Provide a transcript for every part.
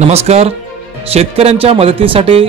नमस्कार। शेतकऱ्यांच्या मदतीसाठी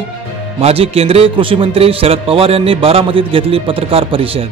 माजी केंद्रीय कृषी मंत्री शरद पवार यांनी बारामतीत घेतली पत्रकार परिषद।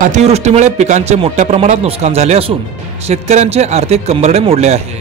अतिवृष्टीमुळे पिकांचे मोठ्या प्रमाणात नुकसान झाले असून शेतकऱ्यांचे आर्थिक कंबरडे मोडले आहे।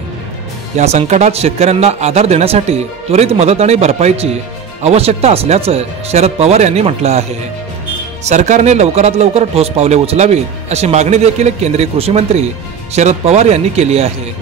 या संकटात शेतकऱ्यांना आधार देण्यासाठी त्वरित मदत आणि भरपाईची आवश्यकता असल्याचं शरद पवार यांनी म्हटलं आहे। सरकारने लवकरात लवकर ठोस पावले उचलावीत अशी मागणी देखील केंद्रीय कृषी मंत्री शरद पवार यांनी केली आहे।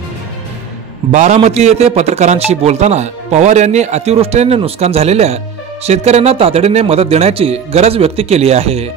बारामती येथे पत्रकारांशी बोलताना पवार यांनी अतिवृष्टीने नुकसान झालेल्या शेतकऱ्यांना तातडीने मदत देण्याची गरज व्यक्त केली आहे।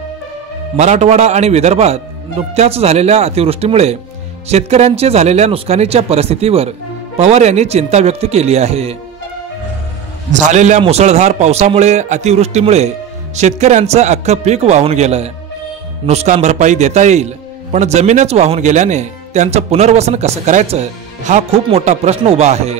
मराठवाडा आणि विदर्भात नुकत्याच झालेल्या अतिवृष्टीमुळे शेतकऱ्यांचे झालेल्या नुकसानीच्या परिस्थितीवर पवार यांनी चिंता व्यक्त केली आहे। झालेल्या मुसळधार पावसामुळे अतिवृष्टीमुळे शेतकऱ्यांचं अख्खं पीक वाहून गेलं। नुकसान भरपाई देता येईल, पण जमीनच वाहून गेल्याने त्यांचं पुनर्वसन कसं करायचं हा खूप मोठा प्रश्न उभा आहे।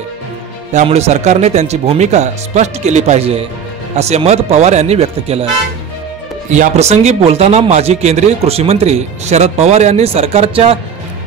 त्यामुळे सरकारने त्यांची भूमिका स्पष्ट केली पाहिजे, असे मत पवार यांनी व्यक्त केलं। या प्रसंगी बोलताना माजी केंद्रीय कृषी मंत्री शरद पवार यांनी सरकारच्या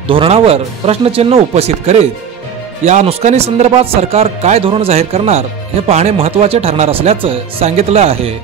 धोरणावर प्रश्नचिन्ह उपस्थित करीत या नुकसानी संदर्भात सरकार काय धोरण जाहीर करणार हे पाहणे महत्त्वाचे ठरणार असल्याचं सांगितलं आहे।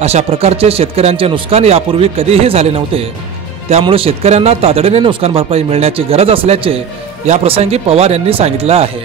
अशा प्रकारचे शेतकऱ्यांचे नुकसान यापूर्वी कधीही झाले नव्हते, त्यामुळे शेतकऱ्यांना तातडीने नुकसान भरपाई मिळण्याची गरज असल्याचे या प्रसंगी पवार यांनी सांगितलं आहे।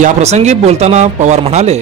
या प्रसंगी बोलताना पवार म्हणाले,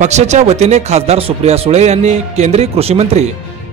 पक्षाच्या वतीने खासदार सुप्रिया सुळे यांनी केंद्रीय कृषी मंत्री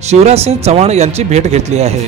शिवराजसिंग चौहान यांची भेट घेतली आहे।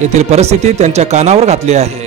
येथील परिस्थिती त्यांच्या कानावर घातली आहे।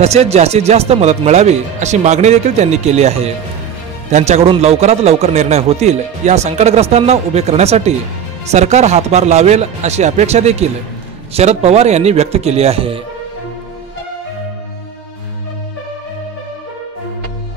तसेच जास्तीत जास्त मदत मिळावी अशी मागणी देखील त्यांनी केली आहे। त्यांच्याकडून लवकरात लवकर निर्णय होतील, या संकटग्रस्तांना उभे करण्यासाठी सरकार हातभार लावेल अशी अपेक्षा देखील शरद पवार यांनी व्यक्त केली आहे।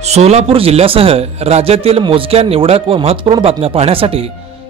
सोलापूर जिल्ह्यासह राज्यातील मोजक्या निवडक व महत्त्वपूर्ण बातम्या पाहण्यासाठी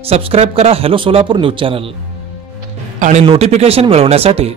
सबस्क्राइब करा हॅलो सोलापूर न्यूज चॅनल आणि नोटिफिकेशन मिळवण्यासाठी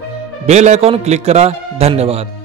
बेल आयकॉन क्लिक करा। धन्यवाद।